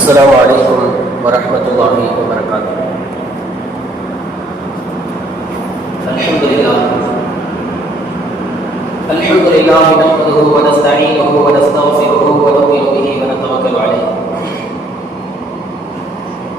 السلام عليكم ورحمة الله وبركاته. الحمد لله نحمده ونستعينه ونستغفره ونؤمن به ونتوكل عليه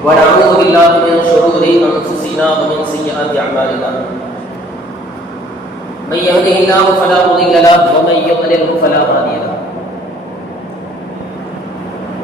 ونعوذ بالله من شرور أنفسنا ومن سيئات أعمالنا. من يهده الله فلا مضل له ومن يضلل فلا هادي له.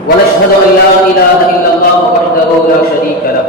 ونشهد أن لا إله إلا الله وحده لا شريك له.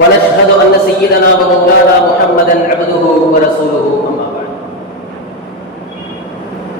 ونشهد أن سيدنا ومولانا محمدا عبده ورسوله. أما بعد،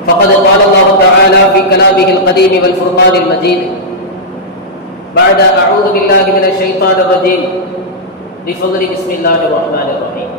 فقد قال الله تعالى في كلامه القديم والفرقان المجيد بعد أعوذ بالله من الشيطان الرجيم بفضل بسم الله الرحمن الرحيم.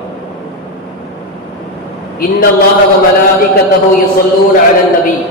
إن الله وملائكته يصلون على النبي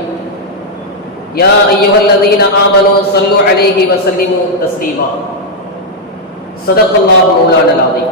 يا أيها الذين آمنوا صلوا عليه وسلموا تسليما. صدق الله مولانا العظيم.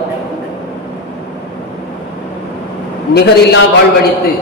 நிகரில்லா வாழ்வழித்து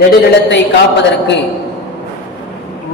நெடுநிலத்தை காப்பதற்கு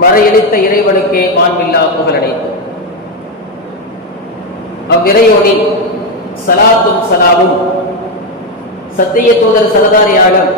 மறையளித்த இறைவனுக்கே மாண்பில்லா புகழனைத்து. அவ்விறையோனின் சலாத்தும் சலாமும் சத்திய தூதர் சரதாரியாளர்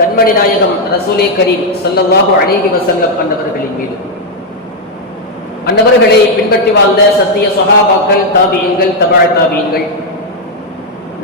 கண்மணி நாயகம் ரசூலே கரீம் ஸல்லல்லாஹு அலைஹி வஸல்லம் அன்னவர்களின் மீது, அன்னவர்களை பின்பற்றி வாழ்ந்த சத்திய சஹாபாக்கள், தாபியீன்கள், தபா தாபியீன்கள்,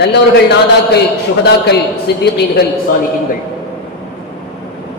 நல்லவர்கள், நாதாக்கள், சுஹதாக்கள், சித்திகீன்கள், சாலிஹீன்கள்,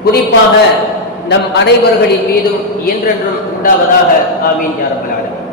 குறிப்பாக நம் அனைவர்களின் மீதும் என்றென்றும் உண்டாவதாக. ஆமீன் யா ரப்பல் ஆலமீன்.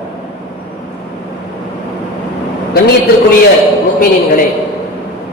கண்ணியத்திற்குரிய முஃமினீன்களே,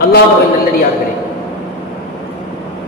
அல்லாஹ்வின் நல்லடியார்களே,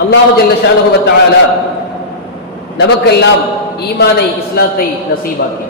அல்லாஹ் ஜல்ல ஷானஹு வ தஆலா நமக்கெல்லாம் ஈமானை, இஸ்லாத்தை நசீபாக்கி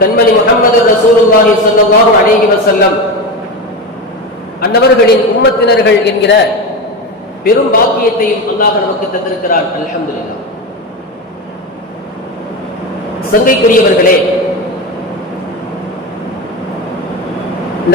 கண்மணி முஹம்மது ரசூலுல்லாஹி ஸல்லல்லாஹு அலைஹி வஸல்லம் அன்னவர்களின் உம்மத்தினர்கள் என்கிற பெரும் பாக்கியத்தையும் அல்லாஹ் நமக்கு தந்திருக்கிறான். அல்ஹம்துலில்லாஹ். சங்கைக்குரியவர்களே,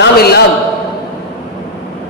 நாம் எல்லாம்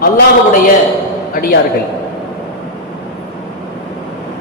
அல்லாஹ்வுடைய அடியார்கள்.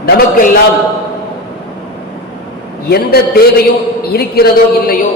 நமக்கெல்லாம் எந்த தேவையும் இருக்கிறதோ இல்லையோ,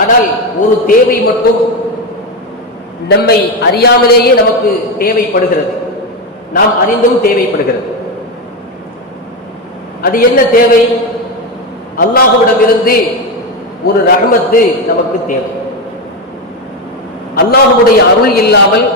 ஆனால் ஒரு தேவை மட்டும் நம்மை அறியாமலேயே நமக்கு தேவைப்படுகிறது, நாம் அறிந்தும் தேவைப்படுகிறது. அது என்ன தேவை? அல்லாஹ்விடமிருந்து ஒரு ரஹ்மத்து நமக்கு தேவை. அல்லாஹ்வுடைய அருள் இல்லாமல்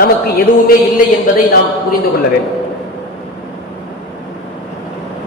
நமக்கு எதுவுமே இல்லை என்பதை நாம் புரிந்து கொள்ள வேண்டும்.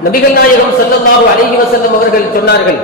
நபிகள் நாயகம் ஸல்லல்லாஹு அலைஹி வஸல்லம் அவர்கள் சொன்னார்கள்,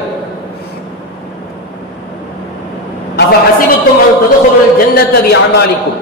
அஃபஹஸிபத்தும் அன் ததுகுலுல் ஜன்னத பிஅமாலிக்கும்,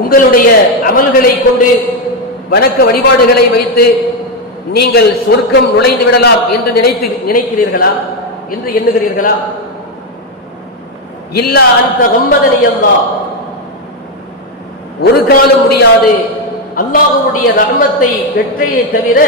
உங்களுடைய அமல்களை கொண்டு, வணக்க வழிபாடுகளை வைத்து நீங்கள் சொர்க்கம் நுழைந்து விடலாம் என்று நினைக்கிறீர்களா, என்று எண்ணுகிறீர்களா? இல்லா அன்த கம்மதனி அல்லாஹ், ஒரு காலம் முடியாது. அல்லாஹ்வுடைய ரஹ்மத்தை பெற்றையே தவிர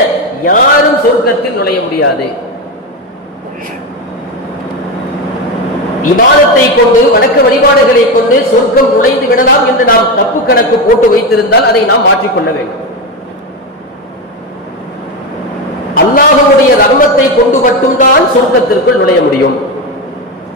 யாரும் சொர்க்கத்தில் நுழைய முடியாது. இபாதத்தை கொண்டு, வணக்க வழிபாடுகளை கொண்டு சொர்க்கம் நுழைந்து விடலாம் என்று நாம் தப்பு கணக்கு போட்டு வைத்திருந்தால் அதை நாம் மாற்றிக்கொள்ள வேண்டும். அல்லாஹ்வுடைய ரஹ்மத்தை கொண்டு மட்டும்தான் சொர்க்கத்திற்குள் நுழைய முடியும்.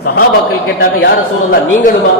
சஹாபாக்கள் கேட்டாங்க, யா ரசூலல்லாஹ், நீங்களுமா?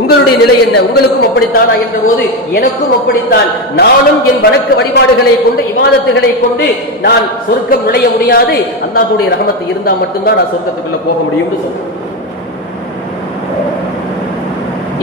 உங்களுடைய நிலை என்ன? உங்களுக்கும் அப்படித்தானா என்ற போது, எனக்கும் அப்படித்தான். நானும் என் வணக்க வழிபாடுகளை கொண்டு, இபாதத்துகளை கொண்டு நான் சொர்க்கம் நுழைய முடியாது. அல்லாஹ்வுடைய ரஹ்மத்து இருந்தால் மட்டும்தான் நான் சொர்க்கத்துக்குள்ள போக முடியும் என்று சொல்றேன்.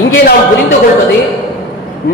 இங்கே நாம் புரிந்து கொள்வது,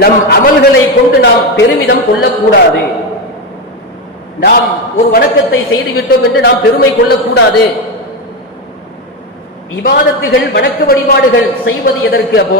நம் அமல்களை கொண்டு நாம் பெருமிதம் கொள்ளக்கூடாது. நாம் ஒரு வணக்கத்தை செய்துவிட்டோம் என்று நாம் பெருமை கொள்ளக்கூடாது. இபாதத்துகள், வணக்க வழிபாடுகள் செய்வது எதற்கு? அப்போ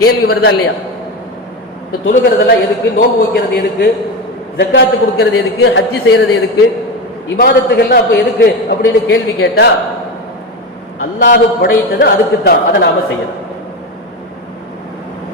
கேள்வி வருதா இல்லையா? தொழுகிறதெல்லாம் எதுக்கு? நோன்பு வைக்கிறது எதுக்கு? ஜக்காத்து கொடுக்கிறது எதுக்கு? ஹஜ்ஜி செய்யறது எதுக்கு? இபாதத்துகள்லாம் அப்ப எதுக்கு அப்படின்னு கேள்வி கேட்டா, அல்லாஹ் படைத்தது அதுக்குத்தான். அதை நாம செய்யணும்.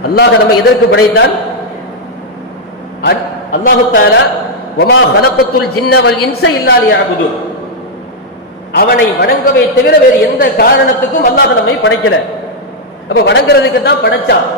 அல்லாஹ் நம்ம எதற்கு படைத்தான்? அல்லாஹு தஆலா வமா ஹலகத்துல் ஜின்ன வல் இன்ஸ இல்லா லியஅபுதுன், அவனை வணங்கவே தவிர வேறு எந்த காரணத்துக்கும் அல்லாஹ் நம்மை படைக்கல. அப்ப வணங்குறதுக்கு தான் படைச்சான்.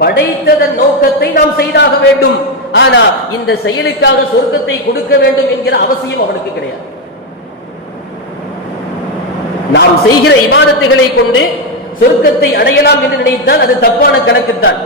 படைத்ததன் நோக்கத்தை நாம் செய்தாக வேண்டும். ஆனா இந்த செயலுக்காக சொர்க்கத்தை கொடுக்க வேண்டும் என்கிற அவசியம் அவனுக்கு கிடையாது. நாம் செய்கிற இபாதத்துகளை கொண்டு சொர்க்கத்தை அடையலாம் என்று நினைத்தால் அது தப்பான கணக்குத்தான்.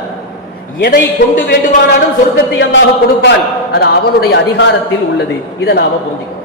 எதை கொண்டு வேண்டுமானாலும் சொர்க்கத்தை அல்லாஹ் கொடுப்பான், அது அவனுடைய அதிகாரத்தில் உள்ளது. இதை நாம புரிஞ்சுக்கணும்.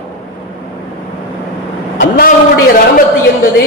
அல்லாஹ்வுடைய ரஹ்மத் என்பது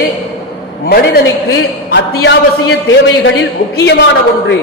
மனிதனுக்கு அத்தியாவசிய தேவைகளில் முக்கியமான ஒன்று.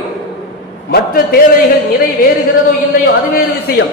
மற்ற தேவைகள் நிறைவேறுகிறதோ இல்லையோ அது வேறு விஷயம்.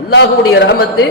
அல்லாஹ்வுடைய ரஹ்மத்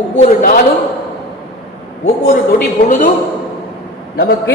ஒவ்வொரு நாளும் ஒவ்வொரு நொடி பொழுதும் நமக்கு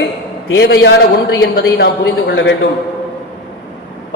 தேவையான ஒன்று என்பதை நாம் புரிந்து கொள்ள வேண்டும்.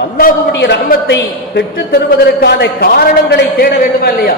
அல்லாஹ்வுடைய ரஹ்மத்தை பெற்றுத் தருவதற்கான காரணங்களை தேட வேண்டுமா இல்லையா?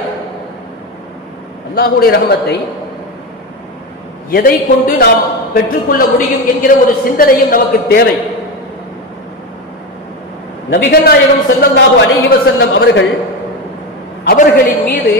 அல்லாஹ்வுடைய ரஹ்மத்தை எதை கொண்டு நாம் பெற்றுக்கொள்ள முடியும் என்கிற ஒரு சிந்தனையும் நமக்கு தேவை. நபிகள் நாயகம் ஸல்லல்லாஹு அலைஹி வஸல்லம் அவர்களின் மீது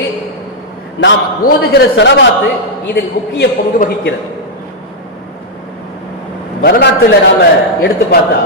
நாம் ஓதுகிற ஸலவாத் இதில் முக்கிய பங்கு வகிக்கிறது. வரலாற்றில் நாம எடுத்து பார்த்தா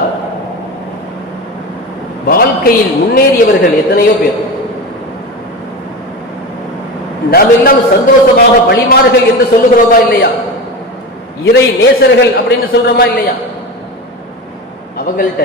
வாழ்க்கையில் முன்னேறியவர்கள் எத்தனையோ பேர். நாம் எல்லாம் சந்தோஷமாக வழிமார்கள் என்று சொல்லுகிறோமா இல்லையா? இறை நேசர்கள் அப்படின்னு சொல்றோமா இல்லையா? அவங்கள்ட்ட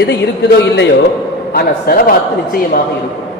எது இருக்குதோ இல்லையோ, ஆனா ஸலவாத் நிச்சயமாக இருக்கும்.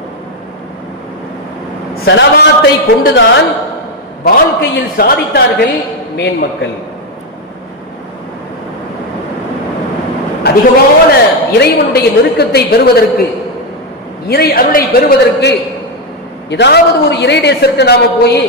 ஸலவாத்தை கொண்டுதான் வாழ்க்கையில் சாதித்தார்கள் மேன்மக்கள். அதிகமான இறைவனுடைய நெருக்கத்தை பெறுவதற்கு, இறை அருளை பெறுவதற்கு ஏதாவது ஒரு இறை தேசத்துக்கு நாம போய்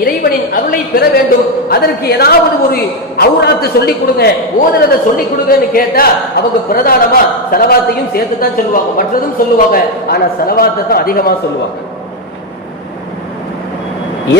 இறைவனின் அருளை பெற வேண்டும், அதற்கு ஏதாவது ஒரு அவுராத்து சொல்லிக் கொடுங்க, ஓதுறதை சொல்லிக் கொடுங்கன்னு கேட்டா அவங்க பிரதானமா ஸலவாத்தையும் சேர்த்து தான் சொல்லுவாங்க, மற்றதும் சொல்லுவாங்க. ஆனா ஸலவாத்தை தான் அதிகமா சொல்லுவாங்க.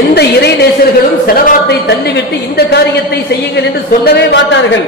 எந்த இறை நேசர்களும் ஸலவாத்தை தள்ளிவிட்டு இந்த காரியத்தை செய்யுங்கள் என்று சொல்லவே மாட்டார்கள்.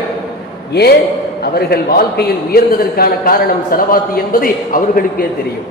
ஏன்? அவர்கள் வாழ்க்கையில் உயர்ந்ததற்கான காரணம் ஸலவாத் என்பது அவர்களுக்கே தெரியும்.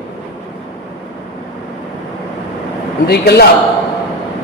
இன்றைக்கெல்லாம்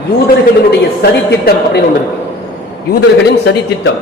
யூதர்களுடைய சதித்திட்டம் அப்படின்னு ஒன்று இருக்கு. யூதர்களின் சதித்திட்டம்.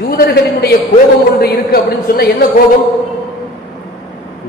யூதர்களினுடைய கோபம் ஒன்று இருக்கு அப்படின்னு சொன்னா என்ன கோபம்?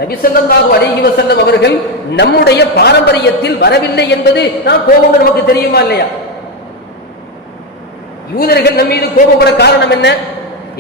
நபி ஸல்லல்லாஹு அலைஹி வஸல்லம் அவர்கள் நம்முடைய பாரம்பரியத்தில் வரவில்லை என்பது நான் கோபம் நமக்கு தெரியுமா இல்லையா? யூதர்கள் நம்ம மீது கோபப்பட காரணம் என்ன?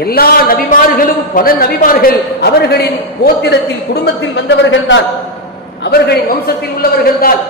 எல்லா நபிமார்களும் பல நபிமார்கள் அவர்களின் கோத்திரத்தில் குடும்பத்தில் வந்தவர்கள் தான், அவர்களின் வம்சத்தில் உள்ளவர்கள் தான்.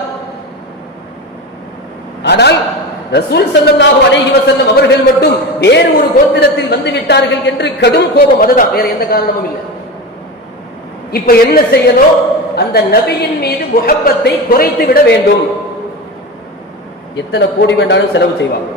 ஆனால் ரசூல் ஸல்லல்லாஹு அலைஹி வஸல்லம் அவர்கள் மட்டும் வேறு ஒரு கோத்திரத்தில் வந்து விட்டார்கள் என்று கடும் கோபம். அதுதான், வேற எந்த காரணமும் இல்லை. இப்ப என்ன செய்யணும்? அந்த நபியின் மீது முஹப்பத்தை குறைத்து விட வேண்டும். எத்தனை கோடி வேண்டாலும் செலவு செய்வாங்க.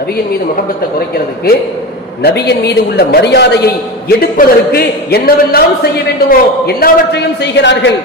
நபியின் மீது முஹப்பத்தை குறைக்கிறதுக்கு, நபியின் மீது உள்ள மரியாதையை எடுப்பதற்கு என்னவெல்லாம் செய்ய வேண்டுமோ எல்லாவற்றையும் செய்கிறார்கள்.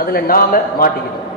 அதுல நாம மாட்டிக்கிட்டோம்.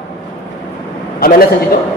நாம என்ன செஞ்சிட்டோம்?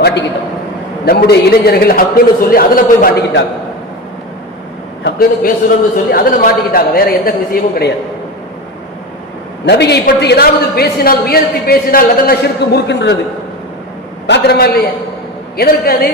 மாட்டிக்கிட்டோம். நம்முடைய இளைஞர்கள் ஹக்குன்னு சொல்லி அதுல போய் மாட்டிக்கிட்டாங்க. ஹக்குன்னு பேசணும்னு சொல்லி அதுல மாட்டிக்கிட்டாங்க. வேற எந்த விஷயமும் கிடையாது. நபியை பற்றி ஏதாவது பேசினால், உயர்த்தி பேசினால் அதெல்லாம் ஷிர்க் முறுக்கின்றது. பாக்குறமா இல்லையா? எதற்கு? அது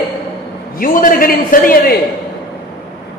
யூதர்களின் சதி. அது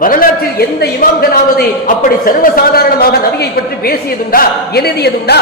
வரலாற்றில் எந்த இமாம்களாவது அப்படி சர்வசாதாரணமாக நபியை பற்றி பேசியதுண்டா, எழுதியதுண்டா?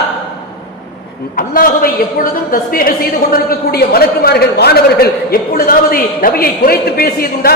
அல்லாஹ்வை எப்பொழுதும் தஸ்பீஹ் செய்து கொண்டிருக்கக்கூடிய மலக்குமார்கள், மாணவர்கள் எப்பொழுதாவது நபியை குறைத்து பேசியதுண்டா?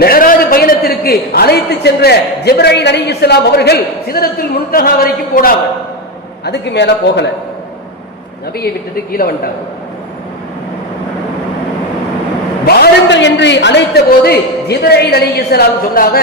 மிஅராஜ் பயணத்திற்கு அழைத்து சென்ற ஜிப்ரீல் அலைஹிஸ்ஸலாம் அவர்கள் சிதறத்துல் முன்தஹா வரைக்கும் போனாங்க, அதுக்கு மேல போகல. நபியை விட்டுட்டு கீழே வந்துட்டாங்க. வாருங்கள் என்று அழைத்த போது ஜிப்ரீல் அலைஹிஸ்ஸலாம் சொன்னாங்க,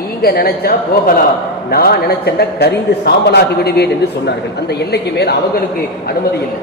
நீங்க நினைச்சா போகலாம், நான் நினைச்சேன்னா கரிந்து சாம்பலாகி விடுவேன் என்று சொன்னார்கள். அந்த எல்லைக்கு மேல அவங்களுக்கு அனுமதி இல்லை.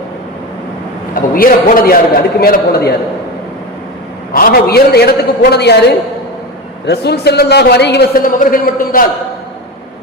அப்ப உயர போனது யாரு? அதுக்கு மேல போனது யாரு? ஆக உயர்ந்த இடத்துக்கு போனது யாரு? ரசூல் ஸல்லல்லாஹு அலைஹி வஸல்லம் அவர்கள் மட்டும்தான்.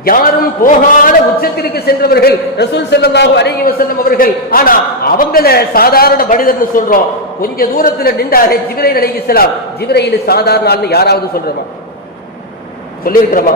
யாரும் போகாத உச்சத்திற்கு சென்றவர்கள் ரசூல் ஸல்லல்லாஹு அலைஹி வஸல்லம் அவர்கள். ஆனா அவங்கள சாதாரண மனிதர்னு சொல்றோம். கொஞ்ச தூரத்துல நின்றாங்க ஜிப்ரீல் அலைஹிஸ்ஸலாம். ஜிப்ரீல் சாதாரண ஆள்னு யாராவது சொல்றோமா? சொல்லியிருக்கிறோமா?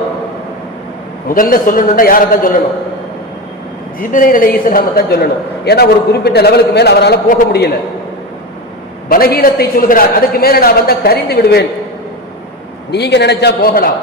முதல்ல சொல்லணும்னா யாரை தான் சொல்லணும்? ஜிப்ரீல் அலைஹிஸ்ஸலாம் தான் சொல்லணும். ஏன்னா ஒரு குறிப்பிட்ட லெவலுக்கு மேல அவரால் போக முடியல. பலகீனத்தை சொல்கிறார். அதுக்கு மேல நான் வந்தா கரிந்து விடுவேன், நீங்க நினைச்சா போகலாம்.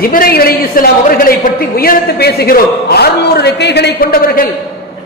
ஜிப்ரீல் அலைஹிஸ்ஸலாம் அவர்களை பற்றி உயர்த்து பேசுகிறோம். 600 ரெக்கைகளை கொண்டவர்கள்.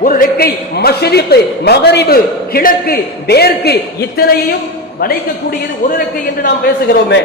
ஒரு ரெக்கை மஷ்ரிக், மகரிபு, கிழக்கு, மேற்கு இத்தனையையும் வளைக்கக்கூடியது ஒரு ரெக்கை என்று நாம் பேசுகிறோமே.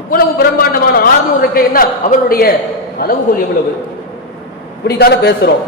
அவ்வளவு பிரம்மாண்டமான 600 ரெக்கை என்ன, அவருடைய அளவுகோல் எவ்வளவு? இப்படித்தானே பேசுறோம்.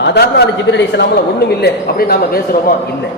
சாதாரண ஜிப்ரீல் அலைஹிஸ்ஸலாம்ல ஒண்ணும் இல்லை அப்படின்னு நாம பேசுறோமா? இல்லை.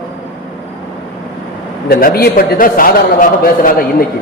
இந்த நபியை பற்றி தான் சாதாரணமாக பேசுறாங்க இன்னைக்கு.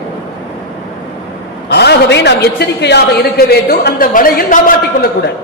ஆகவே நாம் எச்சரிக்கையாக இருக்க வேண்டும். அந்த வலையில் நாம் மாட்டிக்கொள்ளக் கூடாது.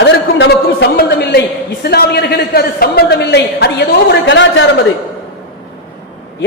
அதற்கும் நமக்கும் சம்பந்தம் இல்லை. இஸ்லாமியர்களுக்கு அது சம்பந்தம் இல்லை. அது ஏதோ ஒரு கலாச்சாரம். அது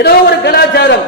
ஏதோ ஒரு கலாச்சாரம்,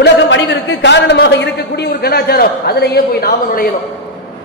உலகம் அழிவிற்கு காரணமாக இருக்கக்கூடிய ஒரு கலாச்சாரம். அதிலேயே போய் நாம நுழையணும்.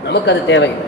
நமக்கு அது தேவையில்லை.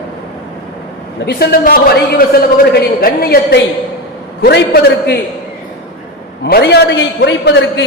நபி ஸல்லல்லாஹு அலைஹி வஸல்லம் அவர்களின் கண்ணியத்தை குறைப்பதற்கு, மரியாதையை குறைப்பதற்கு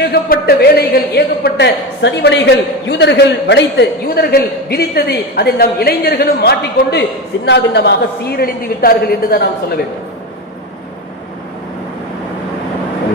ஏகப்பட்ட வேலைகள், ஏகப்பட்ட சதிவலைகள் யூதர்கள் விதித்தது. அதில் நம் இளைஞர்களும் மாட்டிக்கொண்டு சின்னாபின்னமாக சீரழிந்து விட்டார்கள் என்றுதான் நாம் சொல்ல வேண்டும்.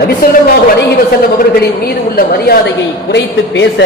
நபி ஸல்லல்லாஹு அலைஹி வஸல்லம் அவர்களின் மீது உள்ள மரியாதையை குறைத்து பேச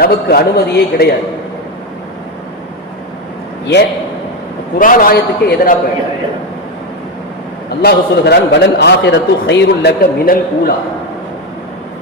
நமக்கு அனுமதியே கிடையாது. ஏன்? குர்ஆன் ஆயத்துக்கு எதிராக அல்லாஹ் சொல்கிறான், வலல் ஆகிரத்து கைருல் லக மினல் ஊலா.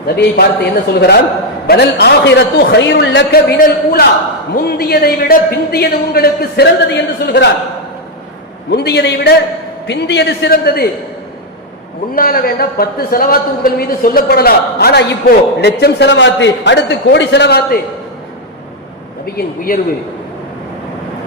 நபியை பார்த்து என்ன சொல்கிறான்? வலல் ஆகிரத்து கைருல் லக மினல் ஊலா. முந்தியதை விட பிந்தியது உங்களுக்கு சிறந்தது என்று சொல்கிறான். முந்தியதை விட பிந்தியது சிறந்தது. முன்னால வேண்டாம் 10 செலவாத்து உங்கள் மீது சொல்லப்படலாம். ஆனா இப்போ லட்சம் செலவாத்து, அடுத்து கோடி செலவாத்து. நபியின் உயர்வு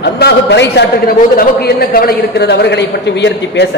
அல்லாஹ் பறைசாற்றுகிற போது நமக்கு என்ன கவலை இருக்கிறது அவர்களை பற்றி உயர்த்தி பேச?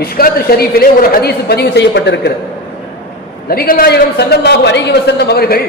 மிஷ்காத் ஷரீஃபிலே ஒரு ஹதீஸ் பதிவு செய்யப்பட்டிருக்கிறது. நபிகள் நாயகம் ஸல்லல்லாஹு அலைஹி வஸல்லம் அவர்கள்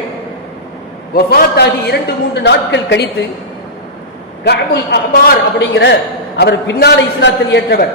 வஃபாத் ஆகி 2-3 நாட்கள் கழித்து கஅபுல் அஹ்பார் அப்படிங்கிற அவர் பின்னால இஸ்லாத்தில் ஏற்றவர்,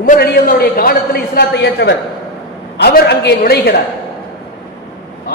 உமர் ரலியல்லாஹு காலத்தில் இஸ்லாத்தை ஏற்றவர், அவர் அங்கே நுழைகிறார்.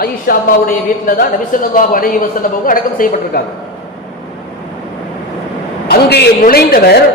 ஆயிஷா அம்மாவுடைய வீட்டில் தான் நபி ஸல்லல்லாஹு அலைஹி வஸல்லம் அவங்க அடக்கம் செய்யப்பட்டிருக்காங்க. அங்கே நுழைந்தவர்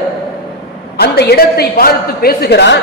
அந்த இடத்தை பார்த்து பேசுகிறார்,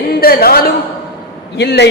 எந்த நாளும் இல்லை,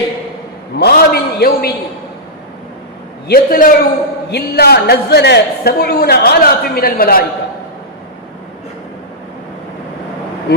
மாவின் யௌமின் யத்லஉ இல்லா நஸல 70,000 மினல் மலாயிகா.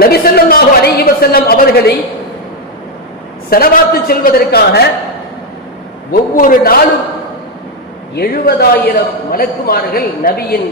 நபி ஸல்லல்லாஹு அலைஹி வஸல்லம் அவர்களை ஸலவாத்து சொல்வதற்காக ஒவ்வொரு நாளும் 70,000 மலக்குமார்கள் நபியின்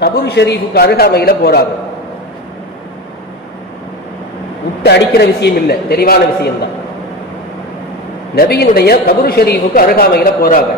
கபர் ஷரீஃபுக்கு அருகாமையில போறாங்க. விட்டு அடிக்கிற விஷயம் இல்லை, தெளிவான விஷயம் தான். நபியினுடைய கபர் ஷரீஃபுக்கு அருகாமையில போறாங்க.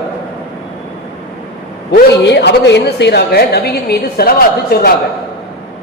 போய் அவங்க என்ன செய்யறாங்க? நபியின் மீது ஸலவாத்து சொல்றாங்க,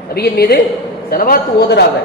நபியின் மீது ஸலவாத்து ஓதுறாங்க.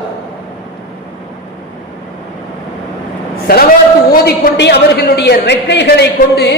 ஸலவாத்து ஓதிக்கொண்டே அவர்களுடைய ரெக்கைகளை கொண்டு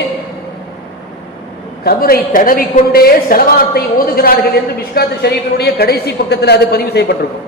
கபரை தடவிக்கொண்டே ஸலவாத்தை ஓதுகிறார்கள் என்று மிஷ்காத் ஷரீஃபினுடைய கடைசி பக்கத்தில் அது பதிவு செய்யப்பட்டிருக்கும்.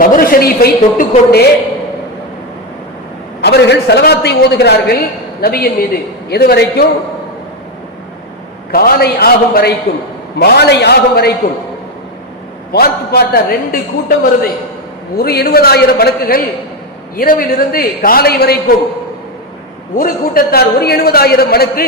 கபர் ஷரீஃபை தொட்டுக்கொண்டே அவர்கள் ஸலவாத்தை ஓதுகிறார்கள் நபியின் மீது. எது வரைக்கும்? காலை ஆகும் வரைக்கும், மாலை ஆகும் வரைக்கும். பார்த்தா 2 கூட்டம் வருது. ஒரு 70,000 மலக்குகள் இரவிலிருந்து காலை வரைக்கும், ஒரு கூட்டத்தார் ஒரு 70,000 மலக்கு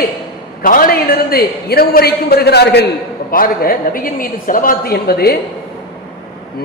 காலையிலிருந்து இரவு வரைக்கும் வருகிறார்கள். பாருங்க, நபியின் மீது ஸலவாத்து என்பது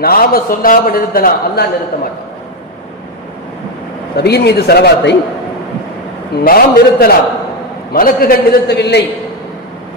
நாம சொல்லாம நிறுத்தலாம், அல்லாஹ் நிறுத்த மாட்டான். நபியின் மீது ஸலவாத்தை நாம் நிறுத்தலாம், மலக்குகள் நிறுத்தவில்லை.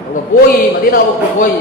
அங்க போய் மதீனாவுக்கு போய்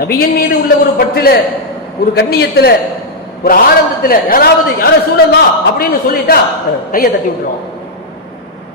நபியின் மீது உள்ள ஒரு பற்றில, ஒரு கண்ணியத்துல, ஒரு ஆனந்தத்துல யாராவது யார சூழலாம் அப்படின்னு சொல்லிட்டா கையை தட்டி விட்டுருவோம்.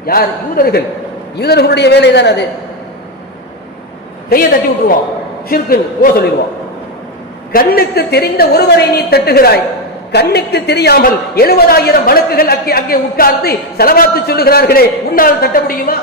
யார்? யூதர்களுடைய வேலை தான் அது. கையை தட்டி விட்டுருவான், ஷிர்க்கு போ சொல்லிடுவான். கண்ணுக்கு தெரிந்த ஒருவரை நீ தட்டுகிறாய், கண்ணுக்கு தெரியாமல் 70,000 மலக்குகள் அங்கே உட்கார்ந்து ஸலவாத்து சொல்லுகிறார்களே, உன்னால் தட்ட முடியுமா?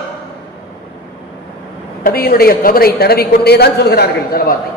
நபியினுடைய கபரை தடவிக்கொண்டேதான் சொல்கிறார்கள் ஸலவாத்தை.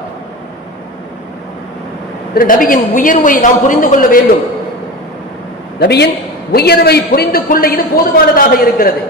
நபியின் உயர்வை நாம் புரிந்து கொள்ள வேண்டும். நபியின் உயர்வை புரிந்து கொள்ள இது போதுமானதாக இருக்கிறது.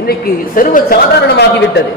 இன்றைக்கு சர்வ சாதாரணமாகிவிட்டது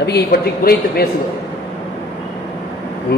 நபியை பற்றி குறைத்து பேசுவோம்.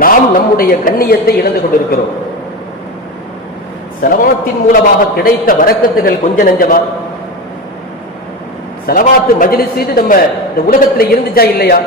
நாம் நம்முடைய கண்ணியத்தை இழந்து கொண்டிருக்கிறோம். ஸலவாத்தின் மூலமாக கிடைத்த வரக்கத்துகள் கொஞ்ச நஞ்சமா? ஸலவாத்து மஜ்லிஸ் நம்ம இந்த உலகத்துல இருந்துச்சா இல்லையா?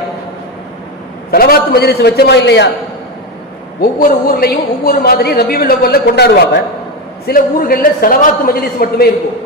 ஸலவாத்து மஜ்லிஸ் வச்சமா இல்லையா? ஒவ்வொரு ஊர்லயும் ஒவ்வொரு மாதிரி ரபியுல் அவ்வல்ல கொண்டாடுவாங்க. சில ஊர்கள்ல ஸலவாத்து மஜ்லிஸ் மட்டுமே இருக்கும்.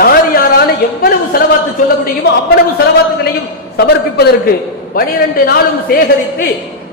யார் யாரால எவ்வளவு ஸலவாத்து சொல்ல முடியுமோ அவ்வளவு ஸலவாத்துகளையும் சமர்ப்பிப்பதற்கு 12 நாளும் சேகரித்து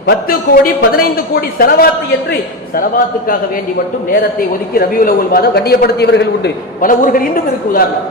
10 கோடி 15 கோடி ஸலவாத்து என்று ஸலவாத்துக்காக வேண்டி மட்டும் நேரத்தை ஒதுக்கி ரபியுல் அவ்வல் மாதம் கண்ணியப்படுத்தியவர்கள் உண்டு. பல ஊர்கள் இன்னும் இருக்கு. உதாரணம்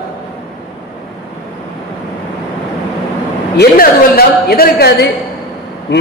என்ன? அதுவெல்லாம் எதற்காது?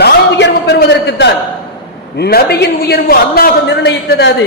நாம் உயர்வு பெறுவதற்குத்தான். நபியின் உயர்வு அல்லாஹ் நிர்ணயித்தது. அது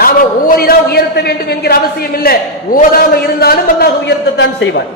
நாம ஓதிதான் உயர்த்த வேண்டும் என்கிற அவசியம் இல்லை. ஓதாம இருந்தாலும் அல்லாஹ் உயர்த்தத்தான் செய்வான்.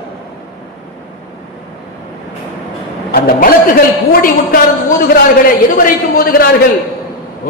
அந்த மலக்குகள் கூடி உட்கார்ந்து ஓதுகிறார்களே, எதுவரைக்கும் ஓதுகிறார்கள்?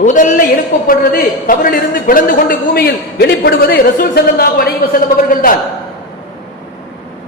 முதல்ல எழுப்பப்படுறது கபரில் இருந்து பிளந்து கொண்டு பூமியில் வெளிப்படுவது ரசூல் ஸல்லல்லாஹு அலைஹி வஸல்லம் அவர்கள் தான்.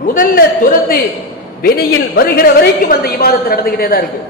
முதல்ல துறந்து வெளியில் வருகிற வரைக்கும் அந்த இபாதத்து நடந்துகிட்டே தான் இருக்கு.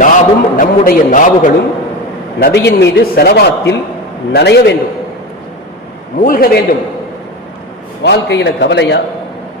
நாவும் நம்முடைய நாவுகளும் நபியின் மீது ஸலவாத்தில் நனைய வேண்டும், மூழ்க வேண்டும். வாழ்க்கையில கவலையா,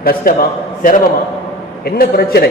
கஷ்டமா, சிரமமா, என்ன பிரச்சனை?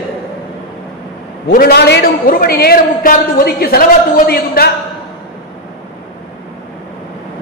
ஒரு நாளேடும் ஒரு மணி நேரம் உட்கார்ந்து ஒதுக்கி ஸலவாத்து ஓதியதுண்டா?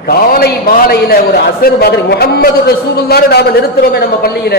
காலை மாலையில ஒரு அசர் மாதிரி முஹம்மது ரசூலுல்லாஹ் நாம நிறுத்துறோமே நம்ம பள்ளியில,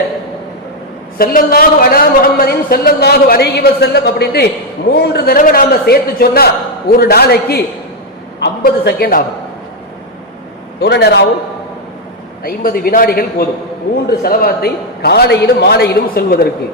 ஸல்லல்லாஹு அலா முஹம்மதின் ஸல்லல்லாஹு அலைஹி வஸல்லம் அப்படின்னு 3 தடவை நாம சேர்த்து சொன்னா ஒரு நாளைக்கு 50 செகண்ட் ஆகும். எவ்வளவு நேரம் ஆகும்? 50 வினாடிகள் போதும் 3 ஸலவாத்தை காலையிலும் மாலையிலும் சொல்வதற்கு.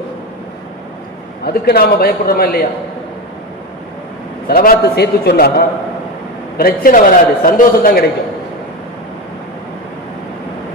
அதுக்கு நாம பயப்படுறோமா இல்லையா? ஸலவாத்து சேர்த்து சொன்னா பிரச்சனை வராது, சந்தோஷம் தான் கிடைக்கும்.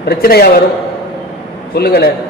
பிரச்சனையா வரும்? சொல்லுங்களேன்.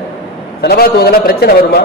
ஸலவாத்து ஓதுனா பிரச்சனை வருமா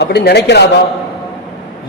அப்படின்னு நினைக்கிறாமா?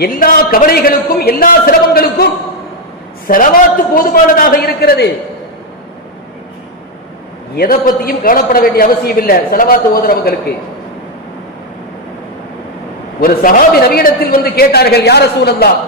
எல்லா கவலைகளுக்கும் எல்லா சிரமங்களுக்கும் ஸலவாத்து போதுமானதாக இருக்கிறது. எதை பத்தியும் கவலைப்பட வேண்டிய அவசியம் இல்லை ஸலவாத்து ஓதுறவங்களுக்கு. ஒரு சஹாபி நபியிடத்தில் வந்து கேட்டார்கள், யா ரசூலல்லாஹ்,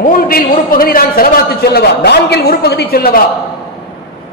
3இல் ஒரு பகுதி நான் ஸலவாத்து சொல்லவா, 4இல் ஒரு பகுதி சொல்லவா?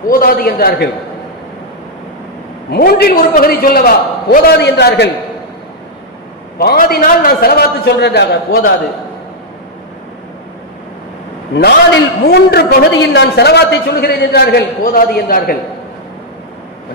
போதாது என்றார்கள். 3இல் ஒரு பகுதி சொல்லவா? போதாது என்றார்கள். பாதி நாள் நான் ஸலவாத்து சொல்றதாக போதாது. 4இல் 3 பகுதியில் நான் ஸலவாத்தை சொல்கிறேன் என்றார்கள். போதாது என்றார்கள்.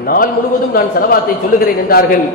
நாள் முழுவதும் நான் ஸலவாத்தை சொல்லுகிறேன் என்றார்கள்.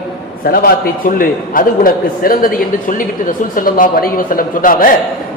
ஸலவாத்தை சொல்லு, அது உனக்கு சிறந்தது என்று சொல்லிவிட்டு ரசூல் ஸல்லல்லாஹு அலைஹி வஸல்லம் சொன்னாங்க,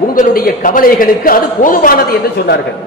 உங்களுடைய கவலைகளுக்கு அது போதுமானது என்று சொன்னார்கள்.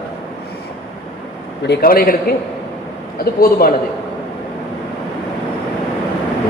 உங்களுடைய கவலைகளுக்கு அது போதுமானது.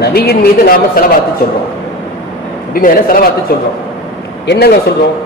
நபியின் மீது நாம ஸலவாத்து சொல்றோம், நபி மேல ஸலவாத்து சொல்றோம். என்னங்க சொல்றோம்?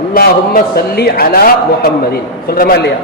அல்லாஹும்ம ஸல்லி அலா முஹம்மதின் சொல்றோமா இல்லையா?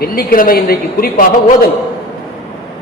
வெள்ளிக்கிழமை இன்றைக்கு குறிப்பாக ஓதணும்.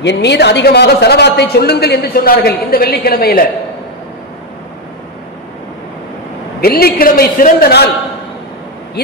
என் மீது அதிகமாக ஸலவாத்தை சொல்லுங்கள் என்று சொன்னார்கள். இந்த வெள்ளிக்கிழமையில, வெள்ளிக்கிழமை சிறந்த நாள்.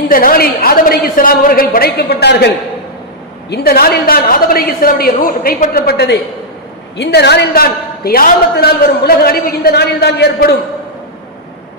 இந்த நாளில் ஆதம் அலைஹிஸ்ஸலாம் அவர்கள் படைக்கப்பட்டார்கள். இந்த நாளில் தான் ஆதம் அலைஹிஸ்ஸலாமுடைய ரூஹ் கைப்பற்றப்பட்டது. இந்த நாளில் தான் கியாமத் நாள் வரும், உலக அழிவு இந்த நாளில் தான் ஏற்படும்.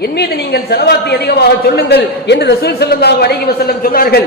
என் மீது நீங்கள் ஸலவாத்தை அதிகமாக சொல்லுங்கள் என்று ரசூல் ஸல்லல்லாஹு அலைஹி வஸல்லம் சொன்னார்கள்.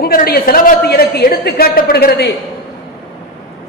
உங்களுடைய ஸலவாத்து எனக்கு எடுத்து காட்டப்படுகிறது.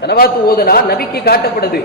ஸலவாத்து ஓதுனா நபிக்கு காட்டப்படுது.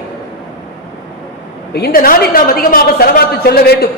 இந்த நாளில் நாம் அதிகமாக ஸலவாத்து சொல்ல வேண்டும்.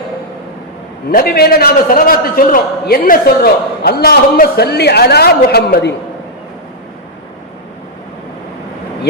நபி மேல நாம ஸலவாத்து சொல்றோம். என்ன சொல்றோம்? அல்லாஹும்ம ஸல்லி அலா முஹம்மதின்.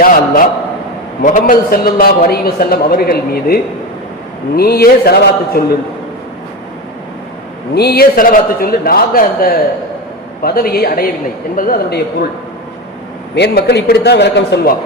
யா அல்லாஹ், முஹம்மது ஸல்லல்லாஹு அலைஹி வஸல்லம் அவர்கள் மீது நீயே ஸலவாத்து சொல்லு, நீயே ஸலவாத்து சொல்லு. நாங்க அந்த பதவியை அடையவில்லை என்பது அதனுடைய பொருள். மேன்மக்கள் இப்படித்தான் விளக்கம் சொல்வார்.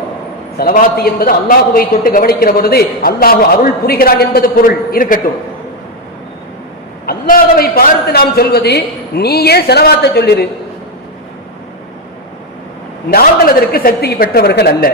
ஸலவாத்து என்பது அல்லாஹுவை தொட்டு கவனிக்கிற பொழுது அல்லாஹு அருள் புரிகிறான் என்பது பொருள் இருக்கட்டும். அல்லாஹ்வை பார்த்து நாம் சொல்வது நீயே ஸலவாத்தை சொல்லிரு. நாங்கள் அதற்கு சக்தி பெற்றவர்கள் அல்ல.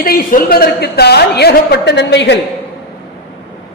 இதை சொல்வதற்குத்தான் ஏகப்பட்ட நன்மைகள்.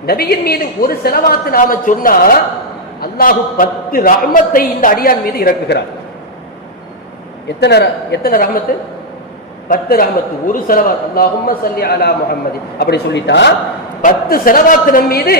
நபியின் மீது ஒரு ஸலவாத்து நாம சொன்னா அல்லாஹு 10 ரஹ்மத்தை இந்த அடியான் மீது இறக்குகிறார். எத்தனை ரஹ்மத்து? 10 ரஹ்மத்து. ஒரு ஸலவாத் அல்லாஹும்ம ஸல்லி அலா முஹம்மதி அப்படி சொல்லிட்டா 10 ஸலவாத்து நம் மீது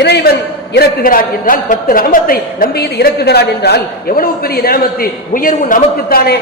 இறைவன் இறக்குகிறான் என்றால் 10 ரஹமத்தை நம்பீது இறக்குகிறான் என்றால் எவ்வளவு பெரிய நியமத்து, உயர்வு நமக்குத்தானே.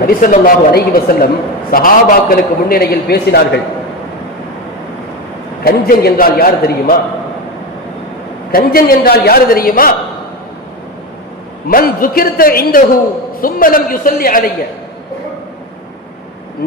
நபி ஸல்லல்லாஹு அலைஹி வஸல்லம் சஹாபாக்களுக்கு முன்னிலையில் பேசினார்கள். கஞ்சன் என்றால் யார் தெரியுமா? கஞ்சன் என்றால் யார் தெரியுமா? மன் ذُكِرْتَ عِنْدَهُ ثُمَّ لَمْ يُصَلِّ عَلَيَّ.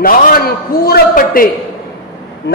நான் கூறப்பட்டு,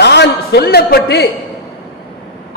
நான் சொல்லப்பட்டு,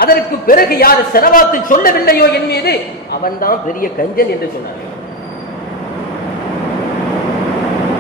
அதற்கு பிறகு யார் ஸலவாத்து சொல்லவில்லையோ என் மீது அவன்தான் பெரிய கஞ்சன் என்று சொன்னார்.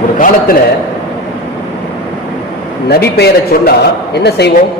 ஒரு காலத்துல நபி பெயரை சொன்னா என்ன செய்வோம்?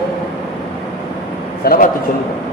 ஸலவாத்து சொல்லுவோம்.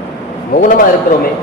மௌனமா இருக்கிறோமே,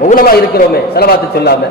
மௌனமா இருக்கிறோமே ஸலவாத்து சொல்லாம.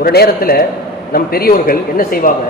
ஒரு நேரத்துல நம் பெரியோர்கள் என்ன செய்வாங்க?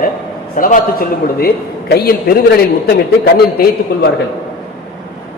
ஸலவாத்து சொல்லும் பொழுது கையில் பெருவிரலில் முத்தமிட்டு கண்ணில் தேய்த்துக் கொள்வார்கள்.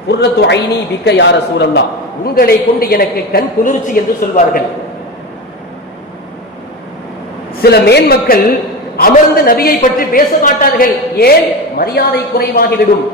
குர்ரத்து ஐனி பிக்க யா ரசூலல்லாஹ், உங்களை கொண்டு எனக்கு கண் குளிர்ச்சி என்று சொல்வார்கள். சில மேன்மக்கள் அமர்ந்து நபியை பற்றி பேச மாட்டார்கள். ஏன்? மரியாதை குறைவாகிவிடும்.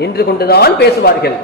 நின்று கொண்டுதான் பேசுவார்கள்.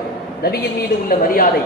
நபியின் மீது உள்ள மரியாதை.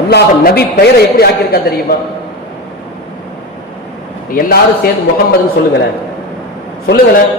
அல்லாஹ் நபி பெயரை எப்படி ஆக்கியிருக்கா தெரியுமா? எல்லாரும் சேர்ந்து முகம்மதுன்னு சொல்லுங்களேன், சொல்லுங்களேன்.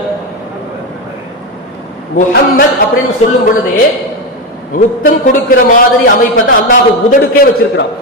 முஹம்மது அப்படின்னு சொல்லும் பொழுது முத்தம் கொடுக்கிற மாதிரி அமைப்பை தான் அல்லாஹ் உதடுக்கே வச்சிருக்கிறான்.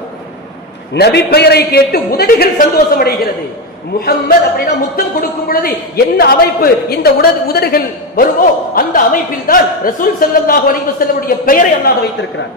நபி பெயரை கேட்டு உதடுகள் சந்தோஷம் அடைகிறது. முஹம்மது அப்படின்னா முத்தம் கொடுக்கும் பொழுது என்ன அமைப்பு இந்த உதடுகள் வருமோ அந்த அமைப்பில் தான் ரசூல் ஸல்லல்லாஹு அலைஹி வஸல்லமுடைய பெயரை அல்லாஹ் வைத்திருக்கிறார்.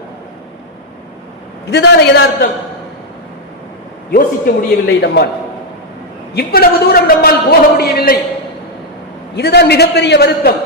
இதுதான் யதார்த்தம். யோசிக்க முடியவில்லை நம்மால், இவ்வளவு தூரம் நம்மால் போக முடியவில்லை. இதுதான் மிகப்பெரிய வருத்தம்.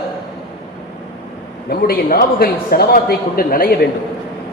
நம்முடைய நாவுகள் ஸலவாத்தை கொண்டு நனைய வேண்டும்.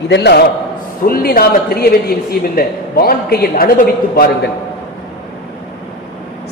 இதெல்லாம் சொல்லி நாம தெரிய வேண்டிய விஷயம் இல்லை, வாழ்க்கையில் அனுபவித்து பாருங்கள்.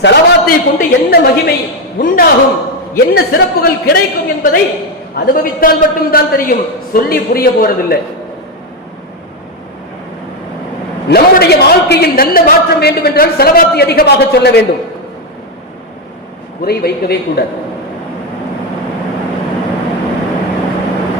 ஸலவாத்தை கொண்டு என்ன மகிமை உண்டாகும், என்ன சிறப்புகள் கிடைக்கும் என்பதை அனுபவித்தால் மட்டும்தான் தெரியும், சொல்லி புரிய போறதில்லை. நம்முடைய வாழ்க்கையில் நல்ல மாற்றம் வேண்டும் என்றால் ஸலவாத்தை அதிகமாக சொல்ல வேண்டும், குறை வைக்கவே கூடாது.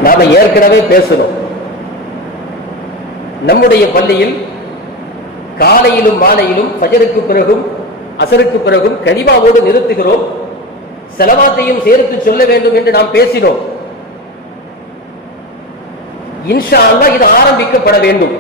நாம ஏற்கனவே பேசணும், நம்முடைய பள்ளியில் காலையிலும் மாலையிலும் ஃபஜருக்கு பிறகும் அசருக்கு பிறகும் கலிமாவோடு நிறுத்துகிறோம். ஸலவாத்தையும் சேர்த்து சொல்ல வேண்டும் என்று நாம் பேசினோம். இன்ஷா அல்லாஹ் இது ஆரம்பிக்கப்பட வேண்டும்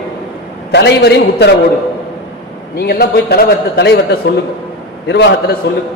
தலைவரின் உத்தரவோடு. நீங்க எல்லாம் போய் தலைவர்கிட்ட சொல்லுங்க, நிர்வாகத்துல சொல்லுங்க,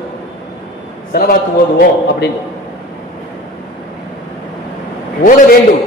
ஸலவாத்து ஓதுவோம் அப்படின்னு ஓத வேண்டும்.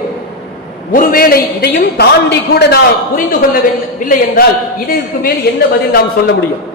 ஒருவேளை இதையும் தாண்டி கூட நாம் புரிந்து கொள்ளவில்லை என்றால் இதற்கு மேல் என்ன பதில் நாம் சொல்ல முடியும்?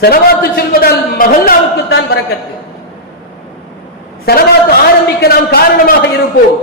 ஸலவாத்து சொல்வதால் மஹல்லாவுக்கு தான் பரக்கத்து. ஸலவாத்து ஆரம்பிக்க நாம் காரணமாக இருப்போம்,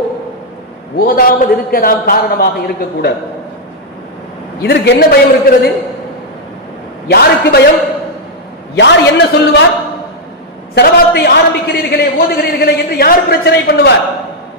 ஓதாமல் இருக்க நாம் காரணமாக இருக்கக்கூடாது. இதற்கு என்ன பயம் இருக்கிறது? யாருக்கு பயம்? யார் என்ன சொல்லுவார்? ஸலவாத்தை ஆரம்பிக்கிறீர்களே, ஓதுகிறீர்களே என்று யார் பிரச்சனை பண்ணுவார்?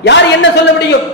யார் என்ன சொல்ல முடியும்?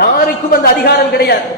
யாருக்கும் அந்த அதிகாரம் கிடையாது.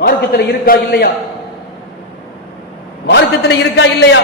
மார்க்கத்தில் இருக்கா இல்லையா? மார்க்கத்தில் இருக்கா இல்லையா?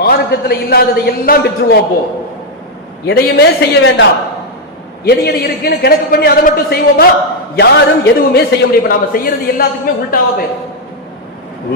மார்க்கத்தில் இல்லாததை எல்லாம் பெற்றுவோம். அப்போ எதையுமே செய்ய வேண்டாம். எது எது இருக்குன்னு கணக்கு பண்ணி அதை மட்டும் செய்வோமா? யாரும் எதுவுமே செய்ய முடியும். நாம செய்யறது எல்லாத்துக்குமே உள்டாவா போயிடும்.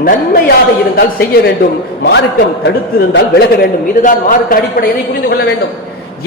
நன்மையாக இருந்தால் செய்ய வேண்டும், மார்க்கம் தடுத்து இருந்தால் விலக வேண்டும். இதுதான் மார்க்க அடிப்படை. எதை புரிந்து கொள்ள வேண்டும்?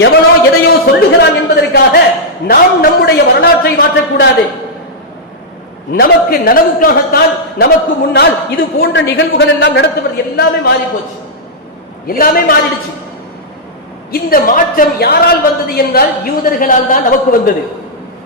எவனோ எதையோ சொல்லுகிறான் என்பதற்காக நாம் நம்முடைய வரலாற்றை மாற்றக்கூடாது. நமக்கு நனவுக்காகத்தான் நமக்கு முன்னால் இது போன்ற நிகழ்வுகள் எல்லாம் நடத்துவது. எல்லாமே மாறி போச்சு, எல்லாமே மாறிடுச்சு. இந்த மாற்றம் யாரால் வந்தது என்றால் யூதர்களால் தான் நமக்கு வந்தது.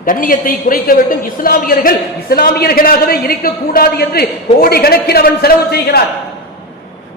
கண்ணியத்தை குறைக்க வேண்டும், இஸ்லாமியர்கள் இஸ்லாமியர்களாகவே இருக்கக்கூடாது என்று கோடிக்கணக்கில் அவன் செலவு செய்கிறான்.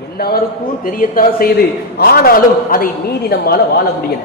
எல்லாருக்கும் தெரியத்தான் செய்து, ஆனாலும் அதை மீறி நம்மால வாழ முடியல.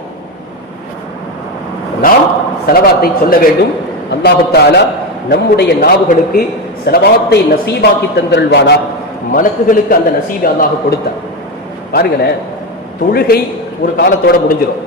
நாம் ஸலவாத்தை சொல்ல வேண்டும். அல்லாஹ் தஆலா நம்முடைய நாவுகளுக்கு ஸலவாத்தை நசீபாக்கி தந்தருள்வானா. மலக்குகளுக்கு அந்த நசீபை அல்லாஹ் கொடுத்தான். பாருங்களேன், தொழுகை ஒரு காலத்தோட முடிஞ்சிடும்,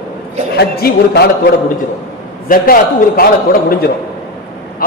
ஹஜ்ஜி ஒரு காலத்தோட முடிஞ்சிடும், ஜகாத்து ஒரு காலத்தோட முடிஞ்சிடும்.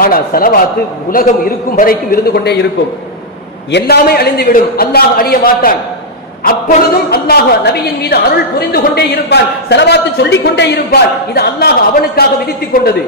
ஆனா ஸலவாத்து உலகம் இருக்கும் வரைக்கும் இருந்து கொண்டே இருக்கும். எல்லாமே அழிந்துவிடும், அல்லாஹ் அழிய மாட்டான். அப்பொழுதும் அல்லாஹ் நபியின் மீது அருள் புரிந்து கொண்டே இருப்பான், ஸலவாத்து சொல்லிக் கொண்டே இருப்பான். இது அல்லாஹ் அவனுக்காக விதித்துக் கொண்டது.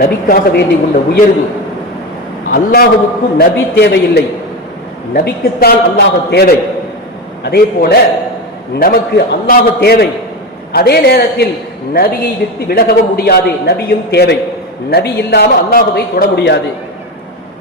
நபிக்காக வேண்டி உள்ள உயர்வு. அல்லாஹுவுக்கு நபி தேவையில்லை, நபிக்குத்தான் அல்லாஹ் தேவை. அதே போல நமக்கு அல்லாஹ் தேவை. அதே நேரத்தில் நபியை விட்டு விலகவும் முடியாது, நபியும் தேவை. நபி இல்லாம அல்லாஹுவை தொட முடியாது.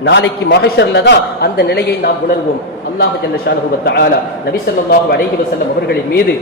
நாளைக்கு மஹ்ஷர்ல தான் அந்த நிலையை நாம் உணர்வோம். அல்லாஹ் ஜல்ல ஷானஹு வ தஆலா நபி ஸல்லல்லாஹு அலைஹி வஸல்லம் அவர்களின் மீது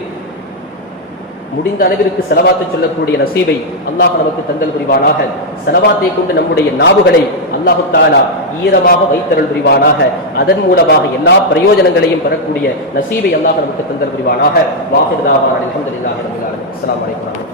முடிந்த அளவிற்கு ஸலவாத்தை சொல்லக்கூடிய நசீபை அல்லாஹ் நமக்கு தந்தல் புரிவானாக. ஸலவாத்தை கொண்டு நம்முடைய நாவுகளை அல்லாஹ் தஆலா ஈரமாக வைத்தருள் புரிவானாக. அதன் மூலமாக எல்லா பிரயோஜனங்களையும் பெறக்கூடிய நசீபை அல்லாஹ் நமக்கு தந்தல் புரிவானாக. வாஹிர் தாவானா அல்ஹம்துலில்லாஹி ரப்பில் ஆலமீன். அஸ்ஸலாமு அலைக்கும்.